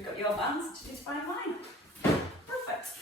you've got your bands, it is fine mine. Perfect.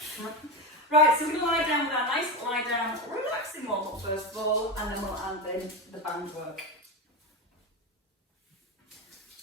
Right, so we're going to lie down with our nice lie down, relaxing warm up first of all, and then we'll add in the band work.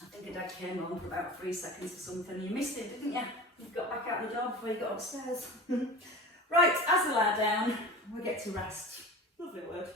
I think your dad came on for about 3 seconds or something. You missed it, didn't you? You got back out of the door before you got upstairs. Right, as we lie down, we get to rest. Lovely word.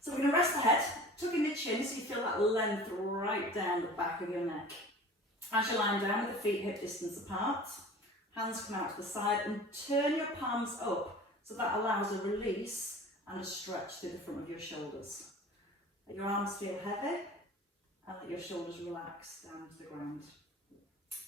So we're going to rest the head, tuck in the chin so you feel that length right down the back of your neck. As you're lying down with the feet hip distance apart, hands come out to the side and turn your palms up so that allows a release and a stretch through the front of your shoulders. Let your arms feel heavy and let your shoulders relax down to the ground.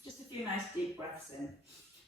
Just a few nice deep breaths in.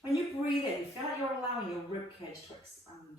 When you breathe in, feel like you're allowing your rib cage to expand.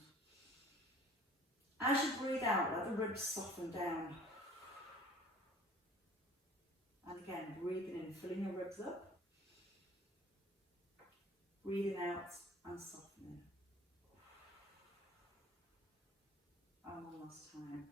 As you breathe out, let the ribs soften down. And again, breathing in, filling your ribs up. Breathing out and softening. And one last time.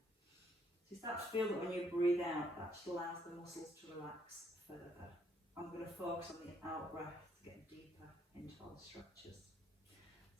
So you start to feel that when you breathe out, that allows the muscles to relax further. I'm going to focus on the out breath to get deeper into all the structures.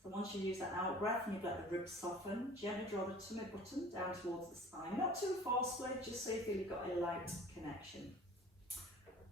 So once you use that out breath and you've let the ribs soften, gently draw the tummy button down towards the spine. Not too forcefully, just so you feel you've got a light connection.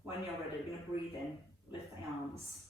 When you're ready, you're going to breathe in, lift the arms.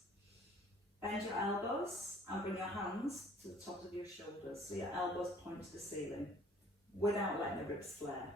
Bend your elbows and bring your hands to the tops of your shoulders, so your elbows point to the ceiling, without letting the ribs flare.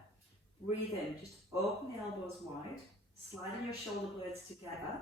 Breathe in, just open the elbows wide, sliding your shoulder blades together,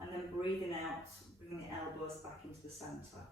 and then breathing out, bringing the elbows back into the centre.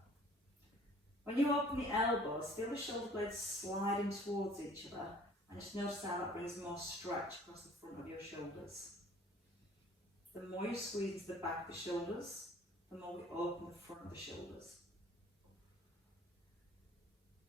When you open the elbows, feel the shoulder blades sliding towards each other, and just notice how that brings more stretch across the front of your shoulders. The more you squeeze into the back of the shoulders, the more we open the front of the shoulders.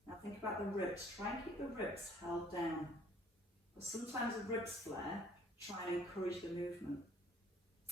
Now think about the ribs. Try and keep the ribs held down. But sometimes the ribs flare, try and encourage the movement.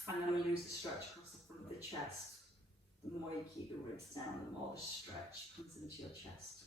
And then we lose the stretch across the front of the chest. The more you keep the ribs down, the more the stretch comes into your chest.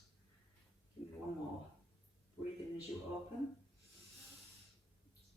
Give me one more. Breathe in as you open.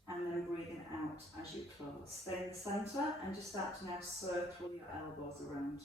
And then breathing out as you close. Stay in the centre and just start to now circle your elbows around.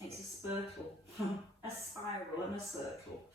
It's a circle, a spiral and a circle.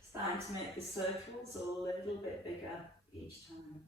Starting to make the circles a little bit bigger each time.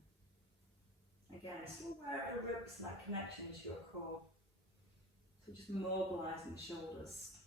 Again, still aware of the ribs and that connection to your core. So just mobilising the shoulders.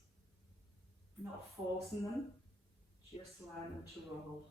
Not forcing them, just allowing them to roll.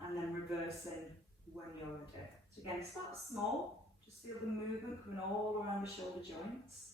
And then reversing when you're ready. So again, start small. Just feel the movement coming all around the shoulder joints.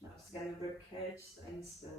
Notice again the rib cage staying still.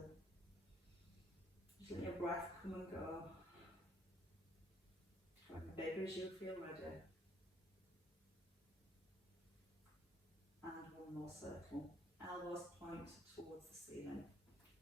Just let your breath come and go. Try and be bigger as you feel ready. And one more circle. Elbows point towards the ceiling.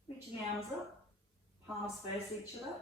Reaching the arms up, palms face each other.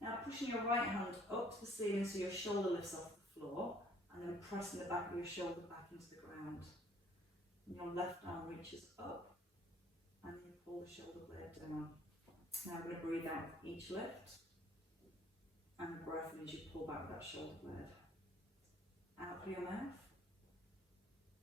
Now pushing your right hand up to the ceiling so your shoulder lifts off the floor, and then pressing the back of your shoulder back into the ground. And your left arm reaches up, and you pull the shoulder blade down. Now we're going to breathe out with each lift, and breath in as you pull back that shoulder blade. Out through your mouth,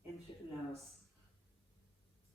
in through the nose.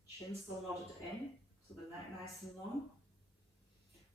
Chin still nodded in, so the neck nice and long.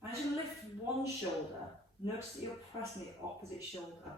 And as you lift one shoulder, notice that you're pressing the opposite shoulder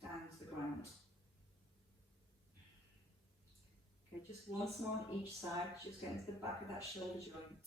down to the ground. Okay, just once more on each side, just getting to the back of that shoulder joint.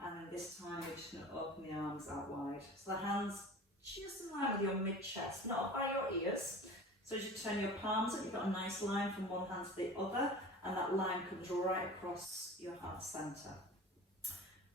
And then this time we're just going to open the arms out wide. So the hands just in line with your mid-chest, not by your ears. So as you turn your palms up, you've got a nice line from one hand to the other, and that line comes right across your heart centre.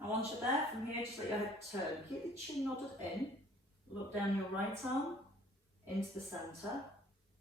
And once you're there, from here, just let your head turn. Keep the chin nodded in, look down your right arm, into the centre,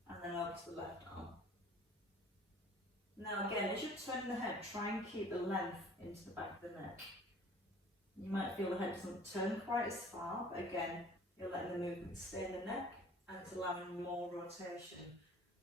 and then over to the left arm. Now again, as you're turning the head, try and keep the length into the back of the neck. You might feel the head doesn't turn quite as far, but again, you're letting the movement stay in the neck, and it's allowing more rotation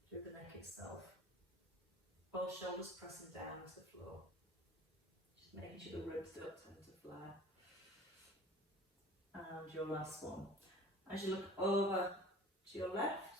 through the neck itself. Both shoulders pressing down to the floor. Just making sure the ribs don't tend to flare. And your last one. As you look over to your left,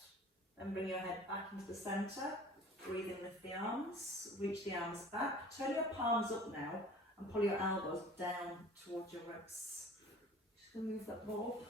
Then bring your head back into the centre. Breathe in, lift the arms, reach the arms back. Turn your palms up now and pull your elbows down towards your ribs. Just going to move that ball.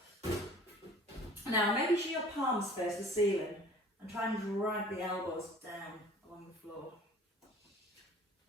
Now, make sure your palms face the ceiling and try and drag the elbows down along the floor.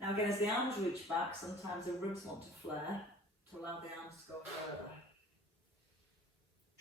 Now again, as the arms reach back, sometimes the ribs want to flare to allow the arms to go further.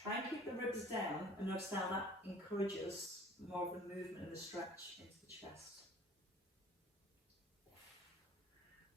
Try and keep the ribs down and notice how that encourages more of the movement and the stretch into the chest.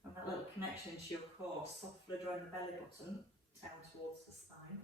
And that little connection into your core, softly drawing the belly button down towards the spine.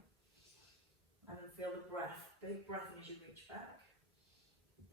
And then feel the breath, big breath as you reach back.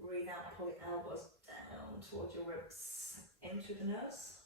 Breathe out, pull your elbows down towards your ribs. In through the nose,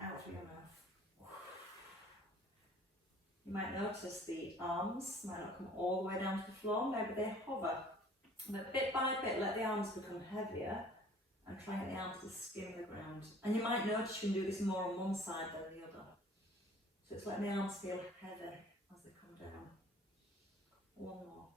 out through your mouth. You might notice the arms might not come all the way down to the floor, maybe they hover. But bit by bit, let the arms become heavier and try and get the arms to skim the ground. And you might notice you can do this more on one side than the other. So it's letting the arms feel heavy as they come down. One more.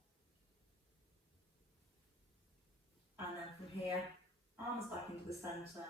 And then from here, arms back into the centre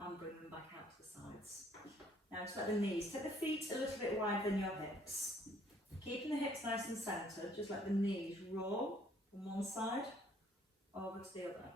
and bring them back out to the sides. Now just let the knees, take the feet a little bit wider than your hips. Keeping the hips nice and centred, just let the knees roll from one side over to the other.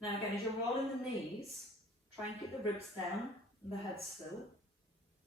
Now again, as you're rolling the knees, try and keep the ribs down and the head still.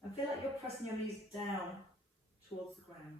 And feel like you're pressing your knees down towards the ground.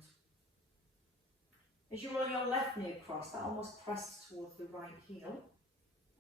As you roll your left knee across, that almost presses towards the right heel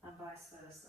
and vice versa.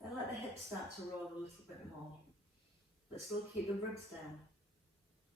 Then let the hips start to roll a little bit more, but still keep the ribs down.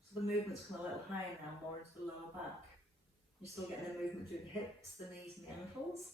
So the movements come a little higher now, more into the lower back. You're still getting the movement through the hips, the knees and the ankles.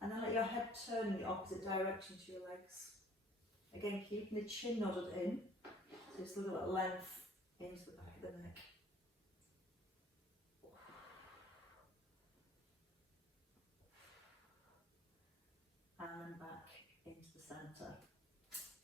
And then let your head turn in the opposite direction to your legs. Again, keeping the chin nodded in, so you still got that length into the back of the neck. And then back into the centre.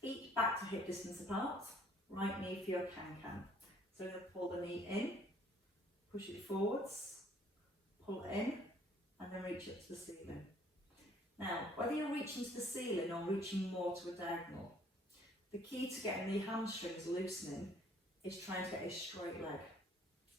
Feet back to hip distance apart. Right knee for your can-can. So you're going to pull the knee in, push it forwards, pull it in, and then reach up to the ceiling. Now, whether you're reaching to the ceiling or reaching more to a diagonal, the key to getting the hamstrings loosening is trying to get a straight leg.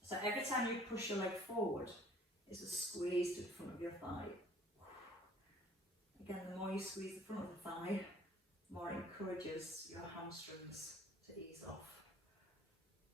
So every time you push your leg forward, it's a squeeze to the front of your thigh. Again, the more you squeeze the front of the thigh, the more it encourages your hamstrings to ease off.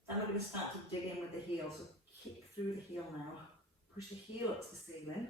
Then we're going to start to dig in with the heel, so kick through the heel now. Push the heel up to the ceiling,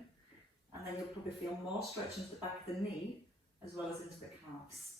and then you'll probably feel more stretch into the back of the knee, as well as into the calves.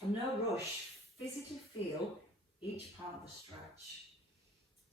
And no rush, physically feel each part of the stretch.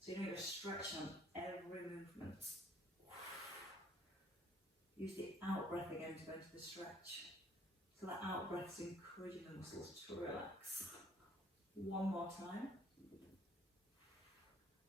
So you know you're stretching on every movement. Use the out breath again to go into the stretch. So that out breath is encouraging the muscles to relax. One more time.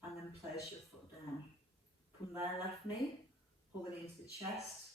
And then place your foot down. From there, left knee, pull the knee into the chest,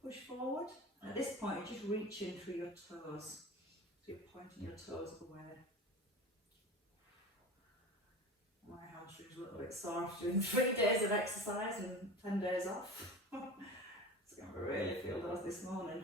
push forward. And at this point, you're just reaching through your toes. So you're pointing your toes away. My hamstrings are a little bit sore after doing 3 days of exercise and 10 days off. I really feel those this morning.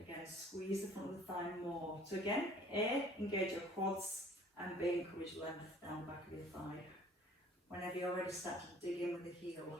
Again, squeeze the front of the thigh more. So again, A, engage your quads, and B, encourage length down the back of your thigh. Whenever you're ready, start to dig in with the heel.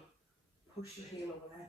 Push your heel away.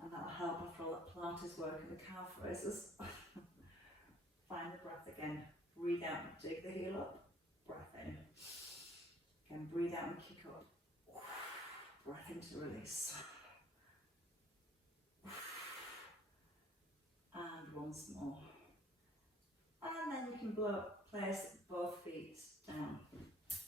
And that'll help after all that Pilates work and the calf raises. Find the breath again. Breathe out and dig the heel up. Breath in. Again, breathe out and kick up. Breath into release. And once more. And then you can place both feet down.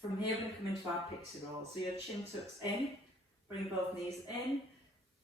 From here we're going to come into our pixie roll. So your chin tucks in, bring both knees in,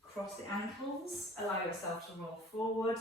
cross the ankles, allow yourself to roll forward,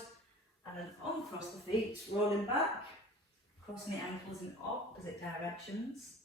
and then uncross the feet, rolling back, crossing the ankles in opposite directions.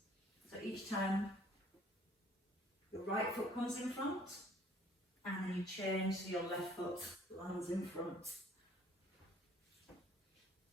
So each time your right foot comes in front, and then you change so your left foot lands in front.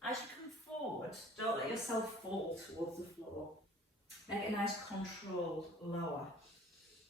As you come forward, don't let yourself fall towards the floor. Make a nice controlled lower.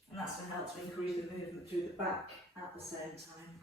And that's going to help to encourage the movement through the back at the same time.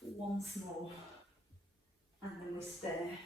Once more. And then we stay.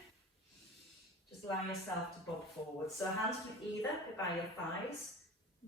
Just allow yourself to bob forward. So hands can either be by your thighs.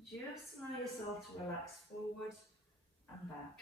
Just allow yourself to relax forward and back.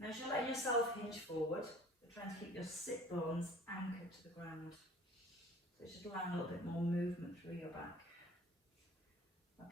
Now as you're letting yourself hinge forward, you're trying to keep your sit bones anchored to the ground. So just allowing a little bit more movement through your back.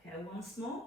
Okay, once more.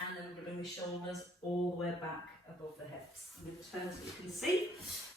And then we're going to bring the shoulders all the way back above the hips. And with the turns that you can see.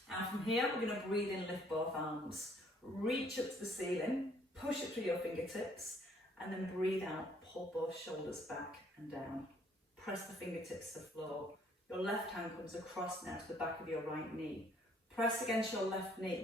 Now from here, we're going to breathe in, lift both arms. Reach up to the ceiling, push it through your fingertips, and then breathe out, pull both shoulders back and down. Press the fingertips to the floor. Your left hand comes across now to the back of your right knee. Press against your right knee.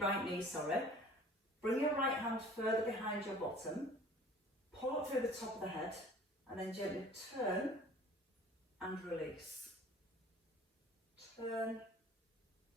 Bring your right hand further behind your bottom. Pull up through the top of the head, and then gently turn and release. Turn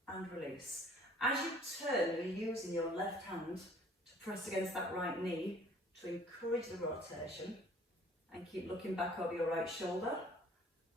and release. As you turn, you're using your left hand to press against that right knee to encourage the rotation, and keep looking back over your right shoulder,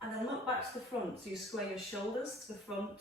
and then look back to the front. So you square your shoulders to the front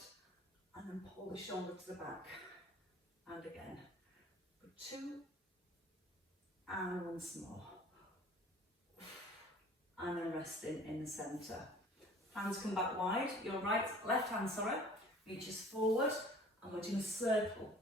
and then pull the shoulder to the back, and again. For 2 and once more. And then resting in the centre. Hands come back wide. Your left hand reaches forward, and we're doing a circle.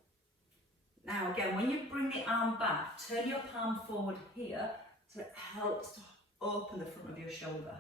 Now again, when you bring the arm back, turn your palm forward here so it helps to open the front of your shoulder.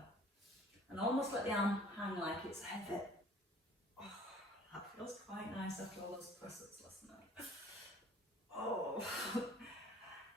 And almost let the arm hang like it's heavy. Oh, that feels quite nice after all those press-ups last night. Oh.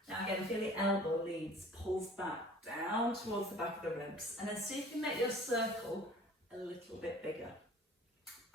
Now again, feel the elbow leads, pulls back down towards the back of the ribs. And then see if you can make your circle a little bit bigger.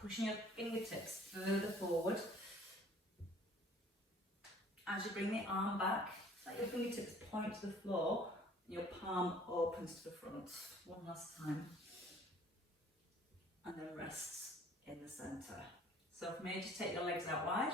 Pushing your fingertips further forward. As you bring the arm back, let your fingertips point to the floor and your palm opens to the front. One last time. And then rests in the centre. So from here, just take your legs out wide,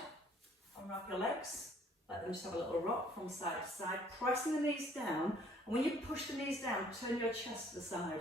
unwrap your legs, let them just have a little rock from side to side, pressing the knees down. And when you push the knees down, turn your chest to the side,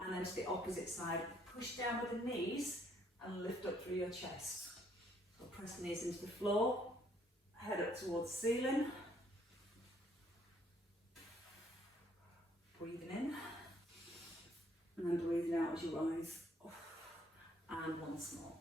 and then to the opposite side. Push down with the knees and lift up through your chest. So press the knees into the floor, head up towards the ceiling. Breathing in, and then breathing out as you rise. And once more.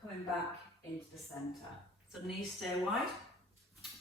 Coming back into the centre. So knees stay wide.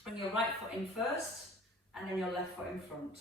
Bring your right foot in first, and then your left foot in front.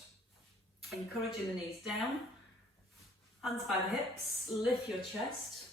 Encouraging the knees down. Hands by the hips, lift your chest.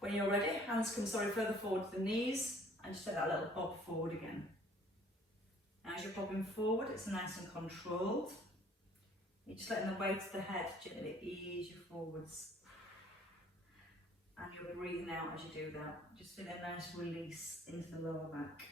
When you're ready, hands come further forward to the knees, and just take that little bob forward again. As you're bobbing forward, it's nice and controlled. You're just letting the weight of the head gently ease you forwards. And you're breathing out as you do that. Just feel a nice release into the lower back.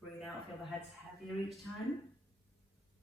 Breathe out, feel the head's heavier each time.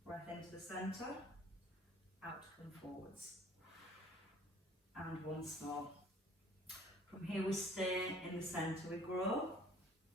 Breath into the centre. Out to come forwards. And once more. From here we stay in the centre. We grow.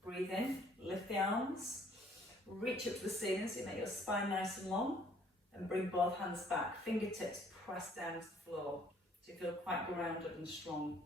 Breathe in, lift the arms. Reach up to the ceiling so you make your spine nice and long. And bring both hands back. Fingertips press down to the floor. So you feel quite grounded and strong.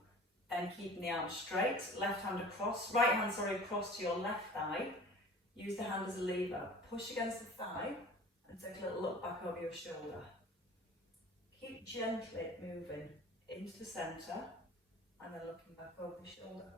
Then keeping the arms straight, left hand across, right hand across to your left thigh. Use the hand as a lever. Push against the thigh and take a little look back over your shoulder. Keep gently moving into the centre and then looking back over the shoulder.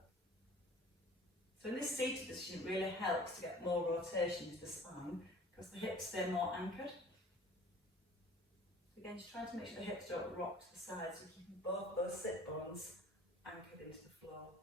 So in this seated position, it really helps to get more rotation to the spine because the hips stay more anchored. Again, just trying to make sure the hips don't rock to the side, so keeping both of those sit bones anchored into the floor.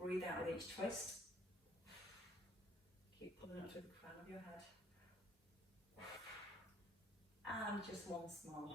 Breathe out with each twist. Keep pulling up to the crown of your head. And just once more.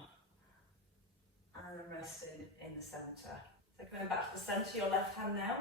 And then resting in the centre. So coming back to the centre, your left hand now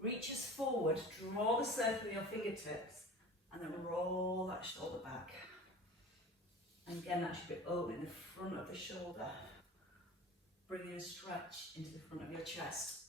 reaches forward, draw the circle with your fingertips, and then roll that shoulder back. And again, that should be opening the front of the shoulder. Bringing a stretch into the front of your chest.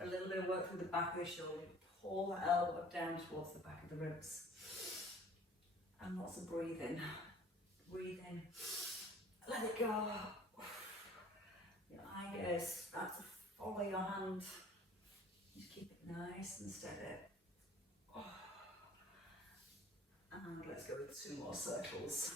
A little bit of work through the back of the shoulder. Pull that elbow down towards the back of the ribs. And lots of breathing. Breathe in, let it go. Your eye gaze start to follow your hand. Just keep it nice and steady. And let's go with 2 more circles.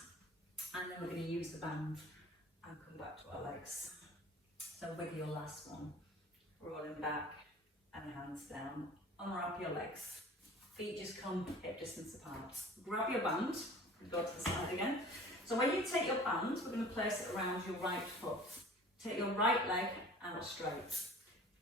And then we're going to use the band and come back to our legs. So with your last one, rolling back and your hands down, unwrap your legs. Feet just come hip distance apart. Grab your band and go to the side again. So when you take your band, we're going to place it around your right foot. Take your right leg out straight.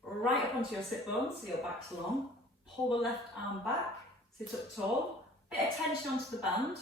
Right up onto your sit bones, so your back's long. Pull the left arm back, sit up tall. Bit of tension onto the band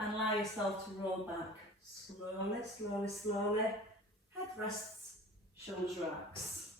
and allow yourself to roll back. Slowly, slowly, slowly. Head rests, shoulders relax.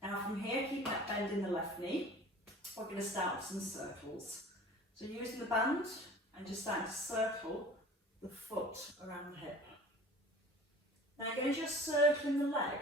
Now from here, keep that bend in the left knee. We're going to start with some circles. So using the band and just starting to circle the foot around the hip. Now again, as you're circling the leg,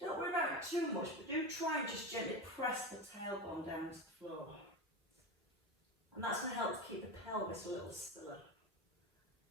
don't worry about it too much, but do try and just gently press the tailbone down to the floor. And that's going to help to keep the pelvis a little stiller.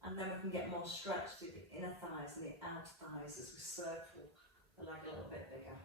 And then we can get more stretch through the inner thighs and the outer thighs as we circle the leg a little bit bigger.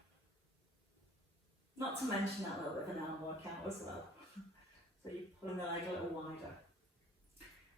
Not to mention that little bit of an arm workout as well. So you're pulling the leg a little wider.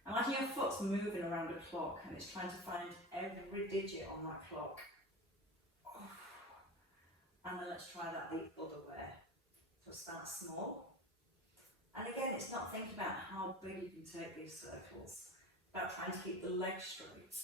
Imagine your foot's moving around a clock and it's trying to find every digit on that clock. And then let's try that the other way. So start small. And again, it's not thinking about how big you can take these circles. It's about trying to keep the leg straight,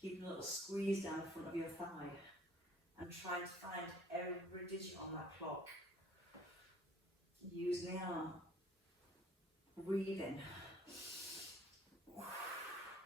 keeping a little squeeze down the front of your thigh, and trying to find every digit on that clock. Using the arm. Breathing.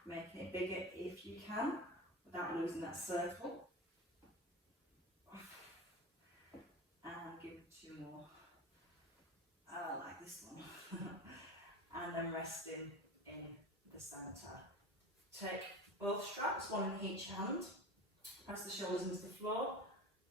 Making it bigger if you can, without losing that circle. And give it 2 more. I like this one. And then resting in the centre. Take both straps, one in each hand. Press the shoulders into the floor.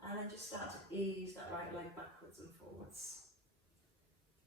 And then just start to ease that right leg backwards and forwards.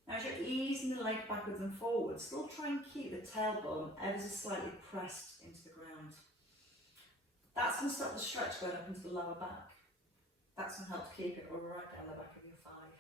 Now as you're easing the leg backwards and forwards, still try and keep the tailbone ever so slightly pressed into the ground. That's going to stop the stretch going up into the lower back. That's going to help keep it right down the back of your thigh.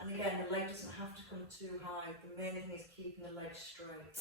And again, the leg doesn't have to come too high. The main thing is keeping the leg straight.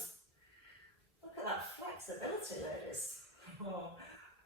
Look at that flexibility, ladies. Oh.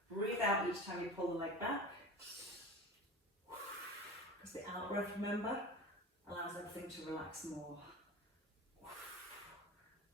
Breathe out each time you pull the leg back. Because the out breath, remember, allows everything to relax more.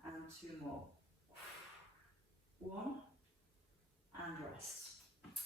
And 2 more. 1. And rest.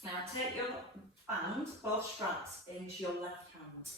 Now take your band, both straps, into your left hand.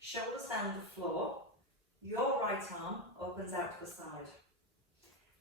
Shoulders down the floor. Your right arm opens out to the side.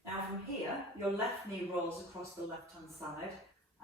Now from here, your left knee rolls across the left hand side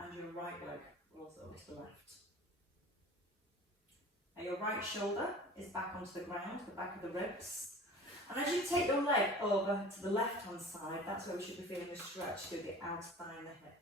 and your right leg rolls over to the left. Now your right shoulder is back onto the ground, the back of the ribs. And as you take your leg over to the left hand side, that's where we should be feeling a stretch through the outer thigh and the hip.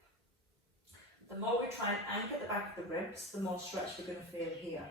The more we try and anchor the back of the ribs, the more stretch we're going to feel here.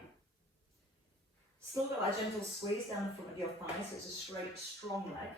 Still got that gentle squeeze down the front of your thigh, so it's a straight, strong leg.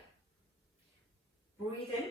Breathe in.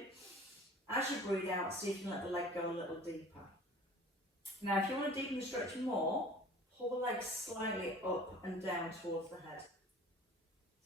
As you breathe out, see if you can let the leg go a little deeper. Now, if you want to deepen the stretch more, pull the leg slightly up and down towards the head.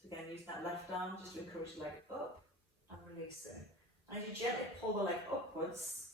So again, use that left arm just to encourage the leg up and release it. And as you gently pull the leg upwards,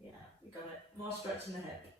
yeah, you got it. More stretch in the hip.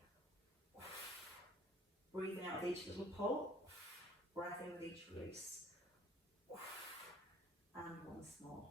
Breathing out with each little pull. Breath in with each release. And once more.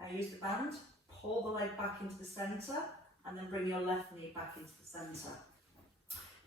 Now use the band, pull the leg back into the centre, and then bring your left knee back into the centre.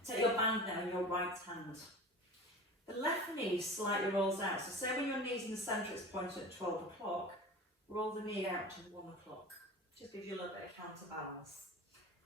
Take your band now in your right hand. The left knee slightly rolls out. So say when your knee's in the centre, it's pointing at 12 o'clock, roll the knee out to 1 o'clock. Just gives you a little bit of counterbalance.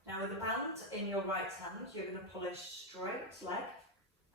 Now with the band in your right hand, you're going to pull a straight leg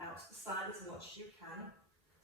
out to the side as much as you can,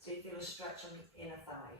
so you feel a stretch on the inner thigh.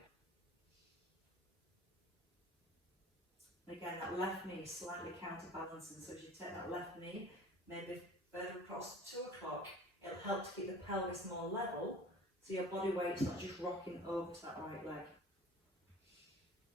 And again, that left knee slightly counterbalancing, so as you take that left knee, maybe further across to 2 o'clock, it'll help to keep the pelvis more level, so your body weight's not just rocking over to that right leg.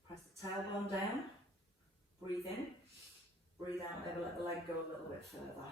Press the tailbone down, breathe in, Breathe out, maybe let the leg go a little bit further.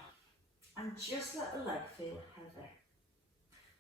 And just let the leg feel heavy.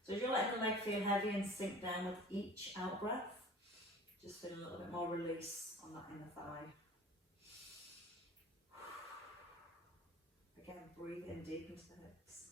So as you're letting the leg feel heavy and sink down with each out breath, just feel a little bit more release on that inner thigh. Again, breathe in deep into the hips.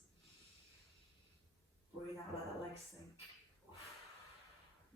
Breathe out, let that leg sink.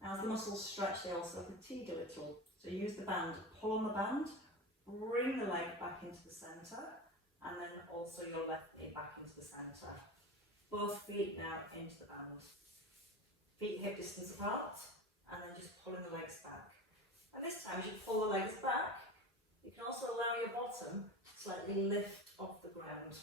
Now as the muscles stretch, they also fatigue a little. So use the band, pull on the band, bring the leg back into the centre, and then also your left knee back into the centre. Both feet now into the band. Feet hip distance apart, and then just pulling the legs back. And this time, as you pull the legs back, you can also allow your bottom to slightly lift off the ground.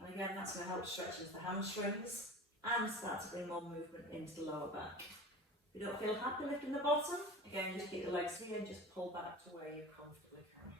And again, that's going to help stretch into the hamstrings and start to bring more movement into the lower back. If you don't feel happy lifting the bottom, again, just keep the legs here and just pull back to where you comfortably can.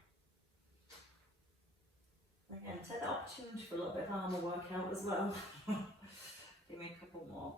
Again, take the opportunity for a little bit of armour workout as well. Give me a couple more.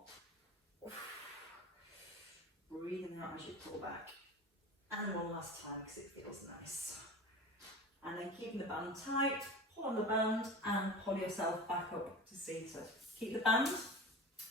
Breathing out as you pull back. And one last time because it feels nice. And then keeping the band tight, pull on the band and pull yourself back up to seated. Keep the band,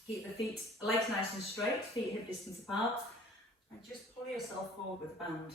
keep the feet, legs nice and straight, feet hip distance apart, and just pull yourself forward with the band.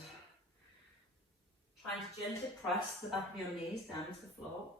Trying to gently press the back of your knees down to the floor.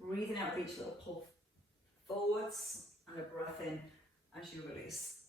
Breathing out with each little pull forwards and a breath in as you release.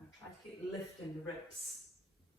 And try to keep lifting the ribs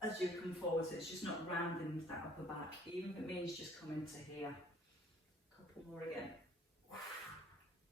as you come forward, so it's just not rounding that upper back, even if it means just coming to here. A couple more again.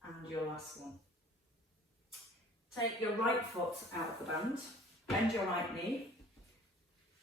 And your last one. Take your right foot out of the band, bend your right knee,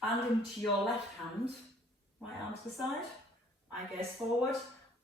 band into your left hand, right arm to the side, eye gaze forward,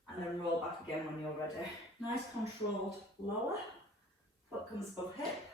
and then roll back again when you're ready. Nice controlled lower, foot comes above hip,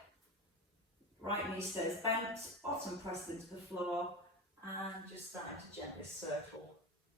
right knee stays bent, bottom pressed into the floor, and just starting to gently circle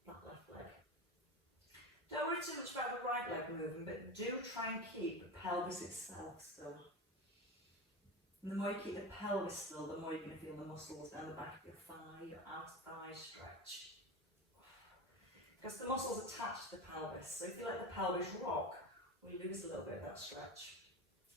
that left leg. Don't worry too much about the right leg moving, but do try and keep the pelvis itself still. And the more you keep the pelvis still, the more you're going to feel the muscles down the back of your thigh, your outer thigh stretch. Because the muscles attach to the pelvis, so if you let the pelvis rock, we lose a little bit of that stretch.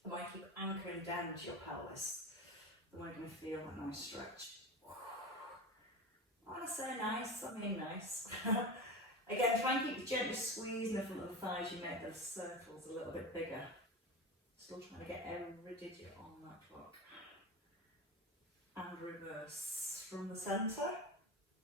The more you keep anchoring down to your pelvis, the more you're going to feel that nice stretch. When I say nice, I mean nice. Again, try and keep gently squeezing the front of the thighs, you make those circles a little bit bigger. Still trying to get every digit on that clock. And reverse from the centre.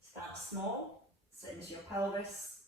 Start small, sit into your pelvis,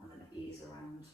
and then ease around.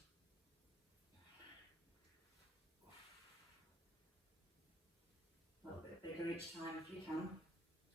A little bit bigger each time if you can.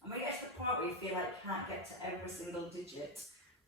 And when you get to the point where you feel like you can't get to every single digit,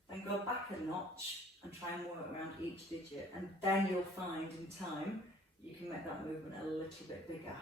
then go back a notch and try and work around each digit, and then you'll find in time you can make that movement a little bit bigger.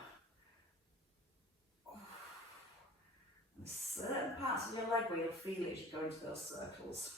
And there's certain parts of your leg where you'll feel it as you go into those circles.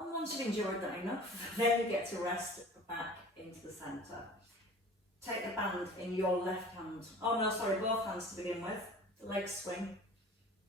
And once you've enjoyed that enough, then you get to rest back into the centre. Take the band in your left hand. Oh no, sorry, both hands to begin with. The legs swing.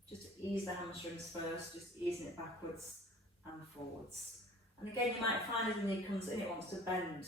Just to ease the hamstrings first, just easing it backwards and forwards. And again, you might find as the knee comes in, it wants to bend.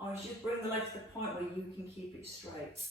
Or you just bring the leg to the point where you can keep it straight.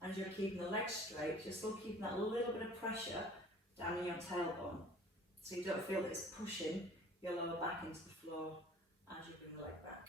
As you're keeping the legs straight, you're still keeping that little bit of pressure down in your tailbone. So you don't feel that it's pushing your lower back into the floor as you bring the leg back.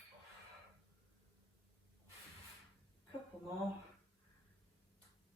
Couple more.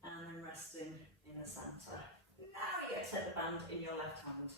And then resting in the centre. Now you get to take the band in your left hand.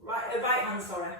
Right hand, sorry.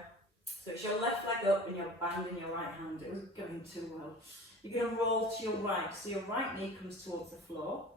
So it's your left leg up and your band in your right hand. It was going too well. You're going to roll to your right. So your right knee comes towards the floor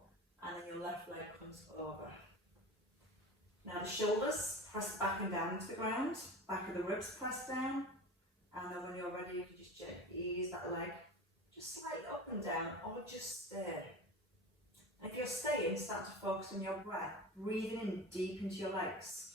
and then your left leg comes over. Now the shoulders press back and down into the ground. Back of the ribs press down. And then when you're ready, you can just gently ease that leg. Just slightly up and down or just stay. And if you're staying, start to focus on your breath. Breathing in deep into your legs.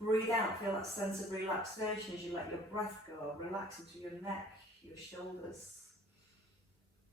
Breathe out, feel that sense of relaxation as you let your breath go. Relax into your neck, your shoulders.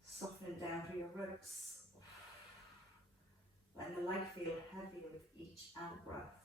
Softening down through your ribs. Letting the leg feel heavier with each out breath.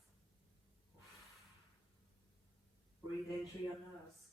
Breathe in through your nose,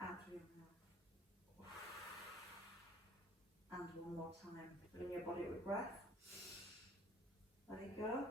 out through your mouth. And one more time. Fill your body with breath. Let it go.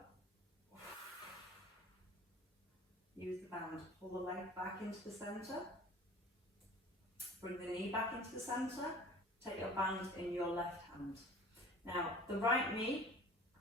Use the band. Pull the leg back into the centre. Bring the knee back into the centre. Take your band in your left hand. Now, the right knee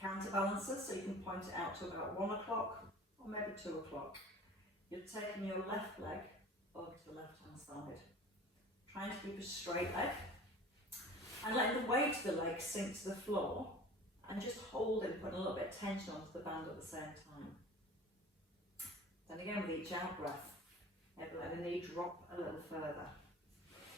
counterbalances, so you can point it out to about 1 o'clock or maybe 2 o'clock. You're taking your left leg over to the left hand side. Trying to keep a straight leg. And letting the weight of the leg sink to the floor. And just holding, putting a little bit of tension onto the band at the same time. Then again with each out breath, maybe let the knee drop a little further.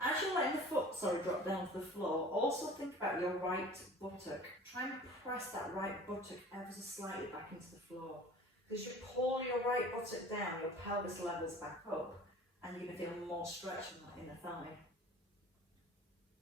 As you're letting the foot, drop down to the floor, also think about your right buttock. Try and press that right buttock ever so slightly back into the floor. Because you pull your right buttock down, your pelvis levels back up, and you're going to feel more stretch in that inner thigh.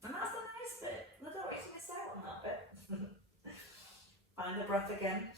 And that's the nice bit. I don't want you to miss out on that bit. Find the breath again.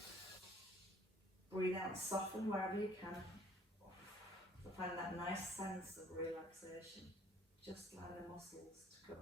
Breathe out and soften wherever you can. So find that nice sense of relaxation. Just allow the muscles to go.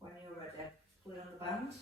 When you're ready, pull it on the band,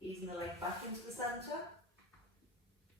easing the leg back into the centre.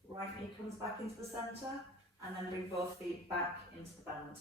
Right knee comes back into the centre, and then bring both feet back into the band.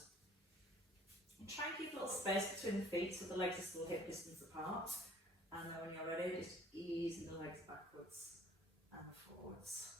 And try and keep a little space between the feet so the legs are still hip distance apart. And then when you're ready, just easing the legs backwards and forwards.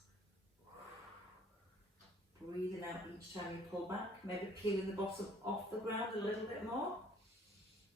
Breathing out each time you pull back, maybe peeling the bottom off the ground a little bit more.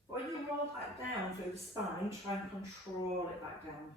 When you roll back down through the spine, try and control it back down.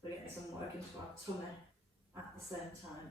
So we're getting some work into our tummy at the same time.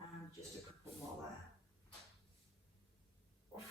And just a couple more there.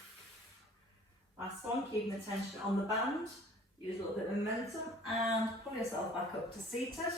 Last one, keeping the tension on the band. Use a little bit of momentum and pull yourself back up to seated.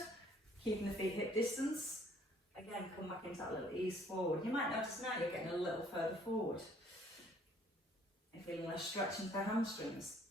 Keeping the feet hip distance. Again, come back into that little ease forward. You might notice now you're getting a little further forward. You're feeling less stretching for hamstrings.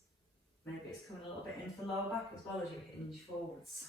Maybe it's coming a little bit into the lower back as well as you hinge forwards.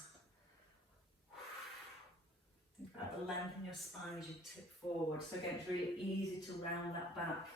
Think about the length in your spine as you tip forward. So again, it's really easy to round that back.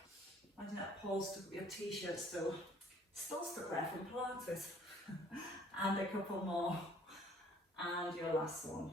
Imagine that pole stuck with your t-shirt still stuck there from Pilates. And a couple more. And your last one.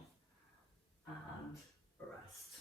And rest.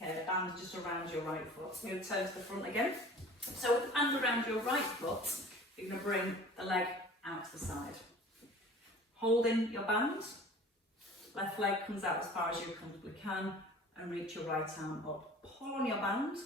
Okay, the band just around your right foot. So you're going to turn to the front again. So with the band around your right foot, you're going to bring the leg out to the side. Holding your band. Left leg comes out as far as you comfortably can and reach your right arm up. Pull on your band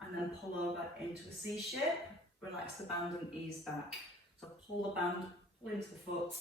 and then pull over into a C shape. Relax the band and ease back. So pull the band, pull into the foot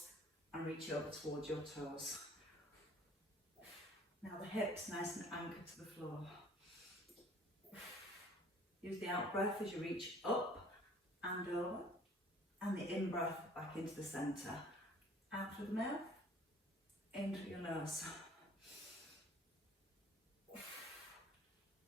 and reach over towards your toes. Now the hips nice and anchored to the floor. Use the out breath as you reach up and over, and the in breath back into the centre. Out through the mouth, in through your nose.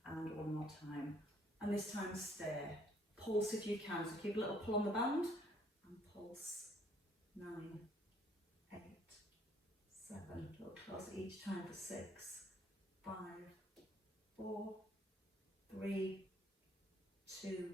And one more time. And this time stay. Pulse if you can. So keep a little pull on the band and pulse. 9, 8, 7. A little closer each time for 6, 5, 4, 3, 2,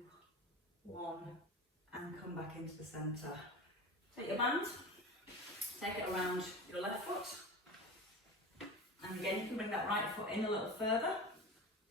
1. And come back into the centre. Take your band. Take it around your left foot. And again, you can bring that right foot in a little further.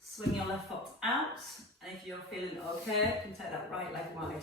Swing your left foot out. And if you're feeling okay, you can take that right leg wide.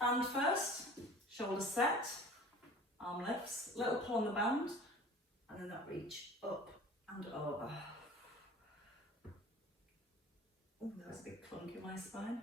And first, shoulders set, arm lifts, little pull on the band, and then that reach up and over. Oh, that was a big clunk in my spine.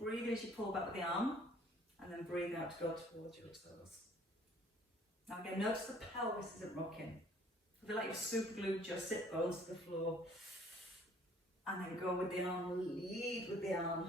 Breathe as you pull back with the arm, and then breathe out to go towards your toes. Now again, notice the pelvis isn't rocking. I feel like you've super glued your sit bones to the floor. And then go with the arm, lead with the arm,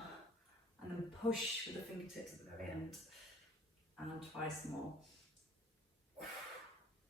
and then push with the fingertips at the very end. And twice more.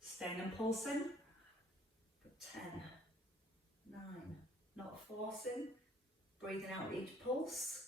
Staying and pulsing. For 10, 9, not forcing. Breathing out with each pulse.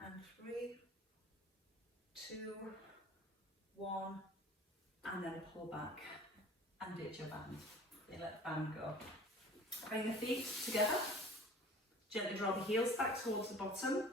And 3, 2, 1, and then pull back and ditch your band. You let the band go. Bring the feet together. Gently draw the heels back towards the bottom.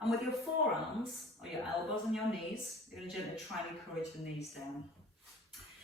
And with your forearms, or your elbows and your knees, you're going to gently try and encourage the knees down.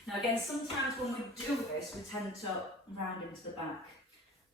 Now again, sometimes when we do this, we tend to round into the back.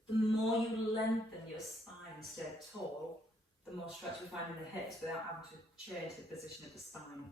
The more you lengthen your spine and stay tall, the more stretch we find in the hips without having to change the position of the spine.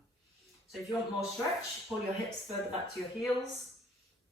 So if you want more stretch, pull your hips further back to your heels,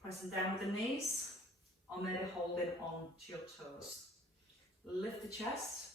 pressing down with the knees, or maybe holding on to your toes. Lift the chest.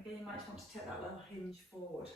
Again, you might want to take that little hinge forward,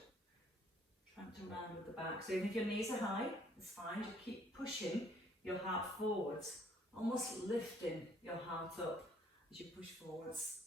trying to round with the back. So even if your knees are high, it's fine. Just keep pushing your heart forwards, almost lifting your heart up as you push forwards.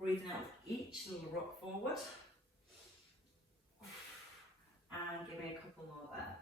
Breathing out with each little rock forward. And give me a couple more there.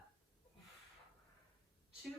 2.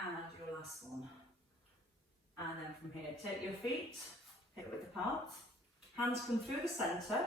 And your last one. And then from here, take your feet, hip width apart. Hands come through the centre,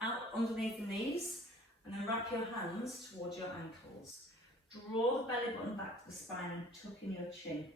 out underneath the knees, and then wrap your hands towards your ankles. Draw the belly button back to the spine and tuck in your chin.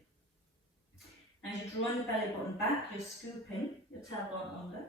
As you're drawing the belly button back, you're scooping your tailbone under,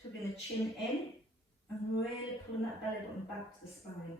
tucking the chin in, and really pulling that belly button back to the spine.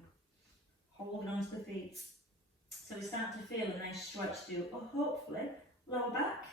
Holding onto the feet. So we start to feel a nice stretch through, or hopefully, lower back,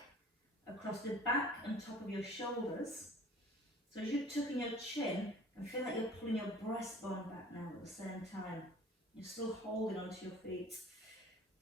across the back and top of your shoulders. So as you're tucking your chin, and feel like you're pulling your breastbone back now at the same time. You're still holding onto your feet.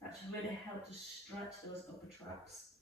That should really help to stretch those upper traps.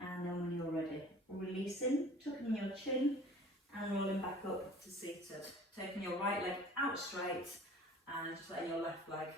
And then when you're ready, releasing, tucking your chin, and rolling back up to seated. Taking your right leg out straight, and just letting your left leg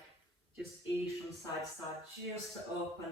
just ease from side to side, just to open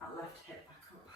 that left hip back up.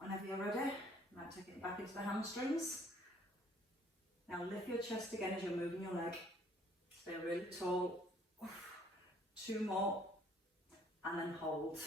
Whenever you're ready, you might take it back into the hamstrings. Now lift your chest again as you're moving your leg. Stay really tall. 2 more, and then hold.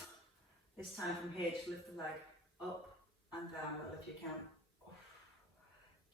This time from here, just lift the leg up and down a little if you can.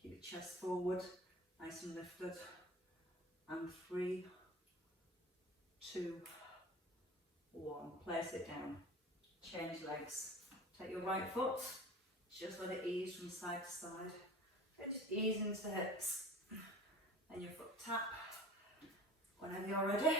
Keep your chest forward, nice and lifted. And 3, 2, 1. Place it down. Change legs. Take your right foot, just let it ease from side to side. Just ease into the hips. And your foot tap. Whenever you're ready,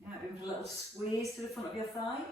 you might give it a little squeeze to the front of your thigh.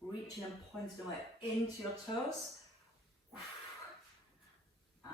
Reaching and pointing away into your toes.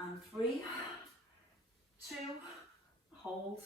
And 3, 2, hold.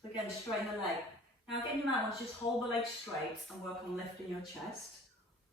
So again, straighten the leg. Now again, you might want to just hold the leg straight and work on lifting your chest.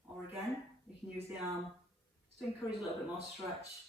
Or again, you can use the arm just to encourage a little bit more stretch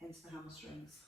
into the hamstrings.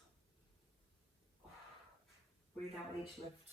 Breathe out with each lift.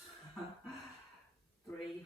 3,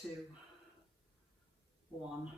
2, 1,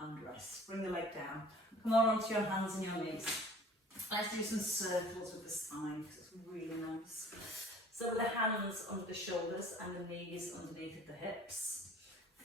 and rest. Bring the leg down. Come on onto your hands and your knees. Let's do some circles with the spine because it's really nice. So with the hands under the shoulders and the knees underneath the hips.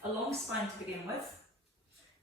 A long spine to begin with.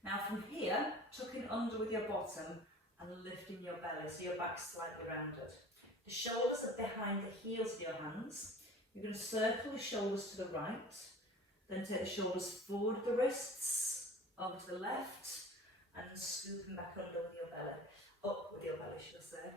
Now from here, tucking under with your bottom and lifting your belly so your back's slightly rounded. The shoulders are behind the heels of your hands. You're going to circle the shoulders to the right, then take the shoulders forward the wrists, over to the left, and scooping back under with your belly. Up with your belly, should I say.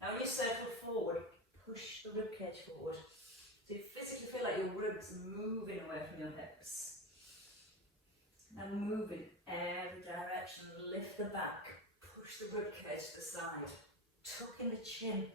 Now when you circle forward, push the ribcage forward. So you physically feel like your ribs are moving away from your hips. Now move in every direction, lift the back, push the ribcage to the side, tuck in the chin,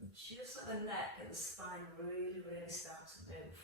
and just let the neck and the spine really start to move.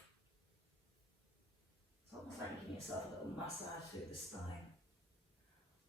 It's almost like giving yourself a little massage through the spine.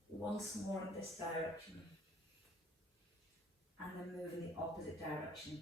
Once more in this direction. And then move in the opposite direction.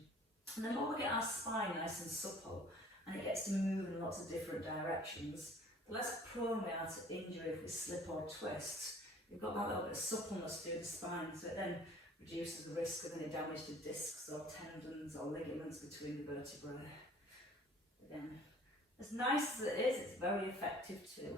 And the more we get our spine nice and supple, and it gets to move in lots of different directions, the less prone we are to injury if we slip or twist. We've got that little bit of suppleness through the spine, so it then reduces the risk of any damage to discs or tendons or ligaments between the vertebrae. Again, as nice as it is, it's very effective too.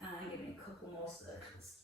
And give me a couple more circles.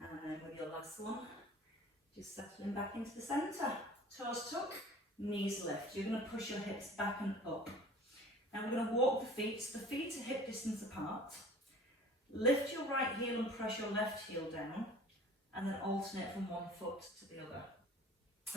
And then with your last one, just settling back into the centre. Toes tuck, knees lift. You're going to push your hips back and up. Now we're going to walk the feet. So the feet are hip distance apart. Lift your right heel and press your left heel down. And then alternate from one foot to the other.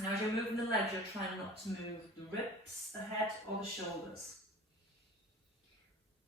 Now as you're moving the legs, you're trying not to move the ribs, the head or the shoulders.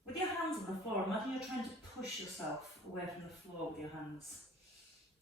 With your hands on the floor, imagine you're trying to push yourself away from the floor with your hands.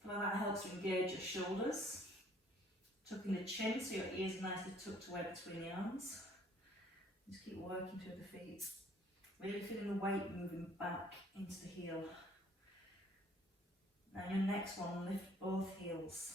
So that helps you engage your shoulders, tucking the chin so your ears are nicely tucked away between the arms. Just keep working through the feet, really feeling the weight moving back into the heel. Now your next one, lift both heels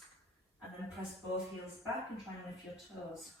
and then press both heels back and try and lift your toes.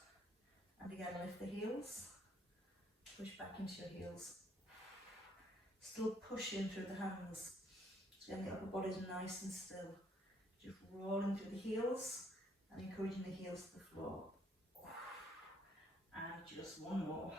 And again, lift the heels, push back into your heels. Still pushing through the hands. So again, the upper body's nice and still. Just rolling through the heels and encouraging the heels to the floor. And just one more.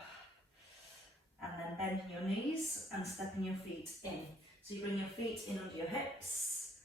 And then bending your knees and stepping your feet in. So you bring your feet in under your hips,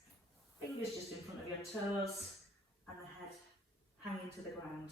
fingers just in front of your toes, and the head hanging to the ground.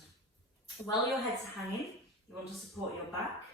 While your head's hanging, you want to support your back.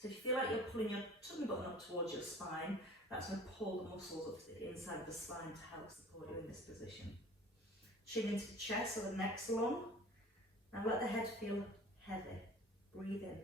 So if you feel like you're pulling your tummy button up towards your spine, that's going to pull the muscles up to the inside of the spine to help support you in this position. Chin into the chest so the neck's long. Now let the head feel heavy. Breathe in.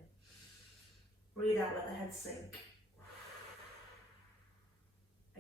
Breathe out, let the head sink.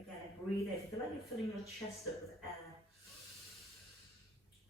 Again, breathe in. Feel like you're filling your chest up with air.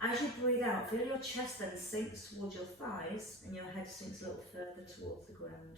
As you breathe out, feel your chest then sinks towards your thighs and your head sinks a little further towards the ground.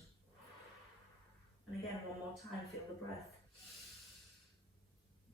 And again, one more time, feel the breath.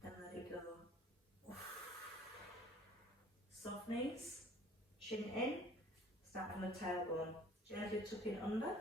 Then let it go. Soft knees, chin in, start from the tailbone. Gently tucking under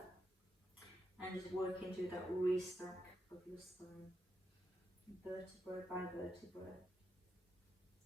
and just working through that restack of your spine. Vertebrae by vertebrae.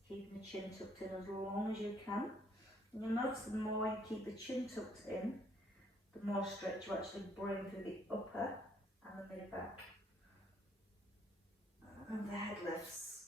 Keeping the chin tucked in as long as you can. And you'll notice the more you keep the chin tucked in, the more stretch you actually bring through the upper and the mid-back. And the head lifts.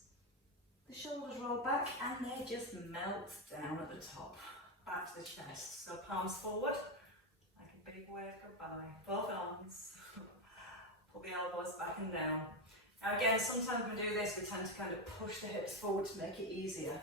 The shoulders roll back and they just melt down at the top. Back to the chest. So palms forward, like a big wave goodbye. Both arms. Pull the elbows back and down. Now again, sometimes when we do this, we tend to kind of push the hips forward to make it easier.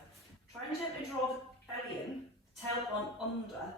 Try and gently draw the belly in, tailbone under,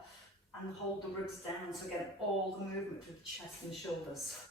and hold the ribs down. So again, all the movement through the chest and shoulders.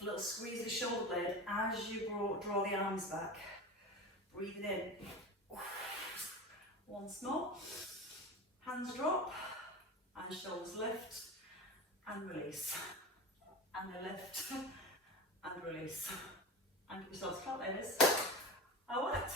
A little squeeze of the shoulder blade as you draw the arms back. Breathe it in. Once more. Hands drop, and shoulders lift, and release. And they lift, and release. And give yourselves a clap, ladies. Alright,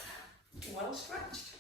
well stretched.